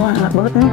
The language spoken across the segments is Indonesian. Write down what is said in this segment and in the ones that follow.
Wah, enak banget nih.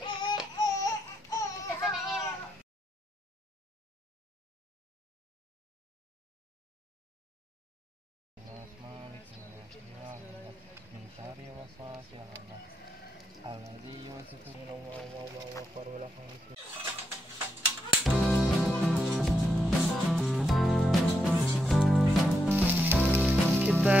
Kita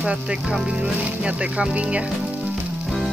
sate kambing dulu nih, nyate kambing ya.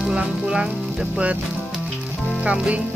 Pulang-pulang dapet kambing.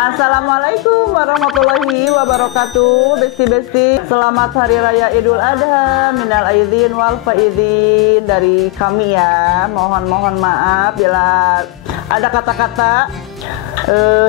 Assalamualaikum warahmatullahi wabarakatuh. Besti-besti, selamat Hari Raya Idul Adha. Minal aidin wal faidin dari kami ya. Mohon maaf bila ada kata-kata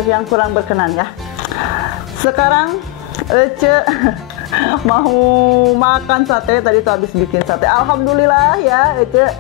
yang kurang berkenan ya. Sekarang Ece mau makan sate. Tadi tuh habis bikin sate. Alhamdulillah ya, Ece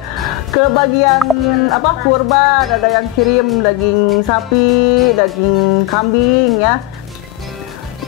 kebagian apa kurban, ada yang kirim daging sapi, daging kambing ya.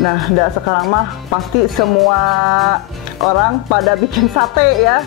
Nah, sekarang mah pasti semua orang pada bikin sate ya.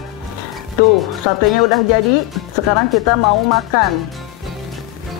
Tuh, satenya udah jadi. Sekarang kita mau makan.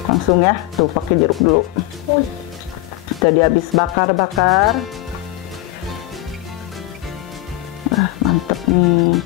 Langsung ya. Tuh, pakai jeruk dulu. Tadi habis bakar-bakar. Mantep nih.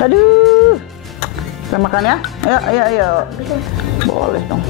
Aduh. Kita makan ya. Ayo. Boleh dong.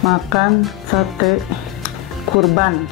Makan sate kurban.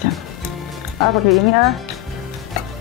Pakai ini ah.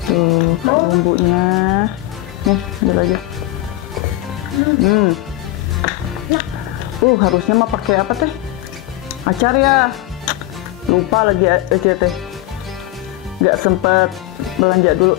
Tuh, bumbunya. Nih, ambil aja. Harusnya mah pakai apa teh? Acar ya. Lupa lagi aja teh. Nggak sempet belanja dulu.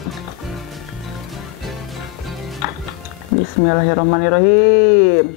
Bismillahirrahmanirrahim.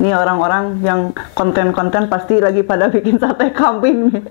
Ini orang-orang yang konten-konten pasti lagi pada bikin sate kambing nih.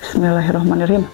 Bismillahirrahmanirrahim.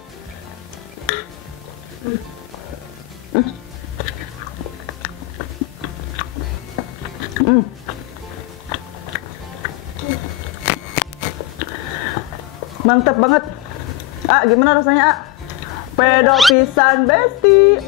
Mantap banget. Gimana rasanya, Pedo pisan besti.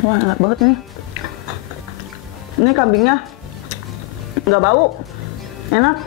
Wah, enak banget nih. Ini kambingnya nggak bau, enak.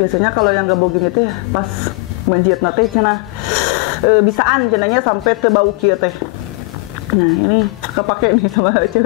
Biasanya kalau yang nggak bau gini teh pas menjiat nate cina bisaan cenanya sampai te bau kieu teh. Nah, ini kepake nih sama aja.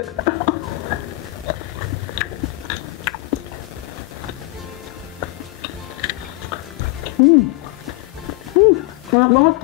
Enak banget.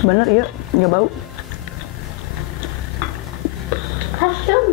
Bener iya, nggak bau. Asam.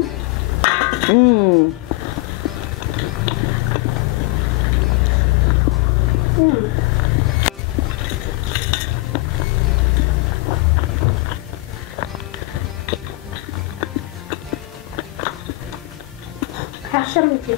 Asam itu.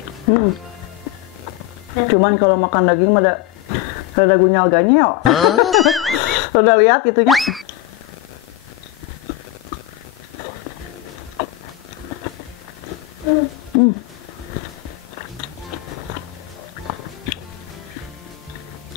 Cuman kalau makan daging mah ada gunyal-ganyel. Udah lihat itunya.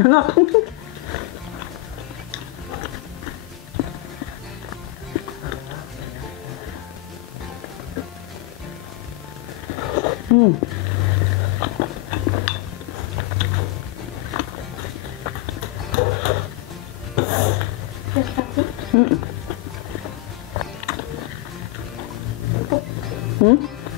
Enak.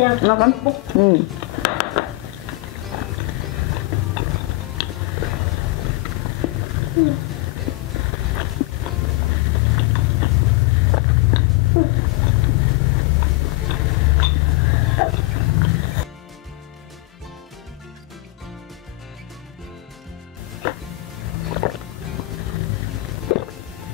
Enak kan?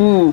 Hmm.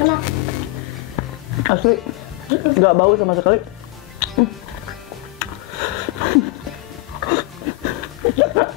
Enak. Asli, nggak bau sama sekali.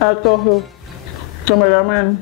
Atuh tuh, kameramen.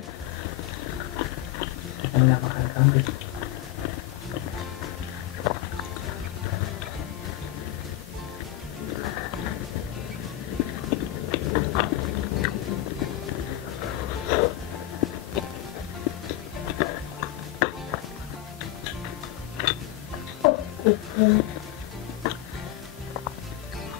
Enak makan kambing.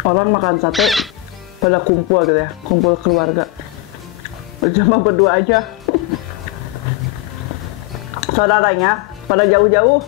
Orang makan sate pada kumpul gitu ya, kumpul keluarga. Cuma berdua aja. Saudaranya pada jauh-jauh.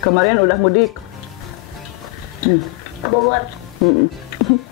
Kemarin udah mudik. Bogor.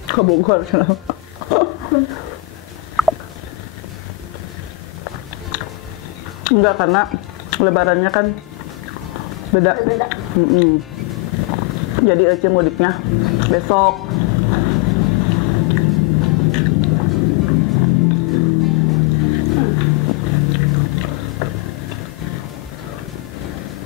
Ke Bogor. Enggak, karena lebarannya kan beda. Beda. Jadi Ece mudiknya besok.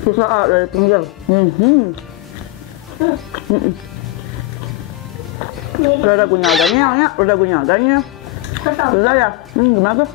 Susah dari pinggir. Udah dagunya adanya, ya. Udah dagunya adanya. Susah ya? Gimana tuh?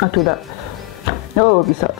Aduh, udah. Oh, bisa.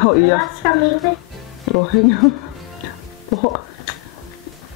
Oh iya. Keras kambing teh. Rohingya. Pokok.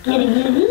Gini-gini.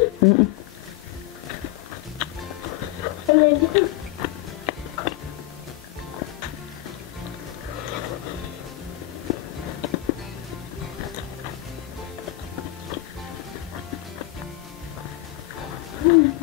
Kayak gitu.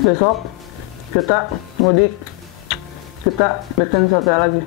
Besok kita mudik, kita bikin sate lagi.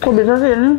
Kok bisa sih ini?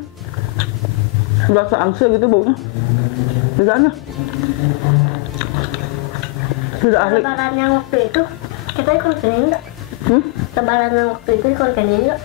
Berasa angsa gitu baunya. Bisanya? Tidak ahli. Lebaran yang waktu itu kita ikut ke ini enggak? Lebaran yang waktu itu ikut ke ini enggak?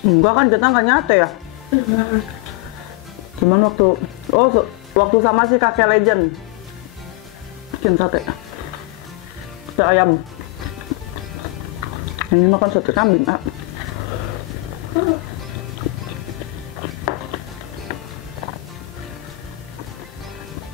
Enggak kan, kita nggak nyate ya. Cuman waktu sama si kakek legend bikin sate ayam. Ini makan sate kambing.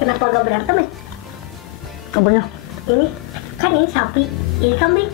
Kenapa gak berantem ya? Apanya? Ini kan ini sapi, ini kambing.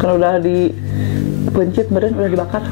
Kalau udah dipencit badan udah dibakar.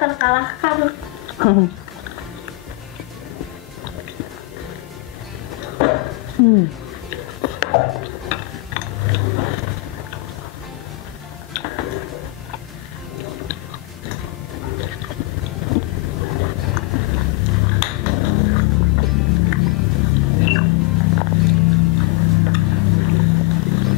Terkalahkan.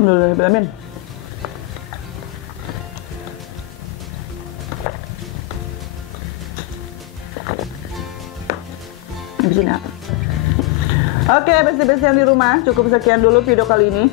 Alhamdulillah, di sini. Oke, besti-besti yang di rumah, cukup sekian dulu video kali ini.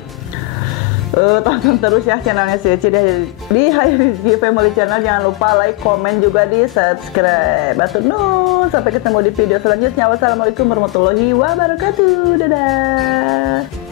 Tonton terus ya channelnya si Eci di Hai Rizky Family Channel. Jangan lupa like, komen, juga di subscribe. Atur nuhun, sampai ketemu di video selanjutnya. Wassalamualaikum warahmatullahi wabarakatuh. Dadah.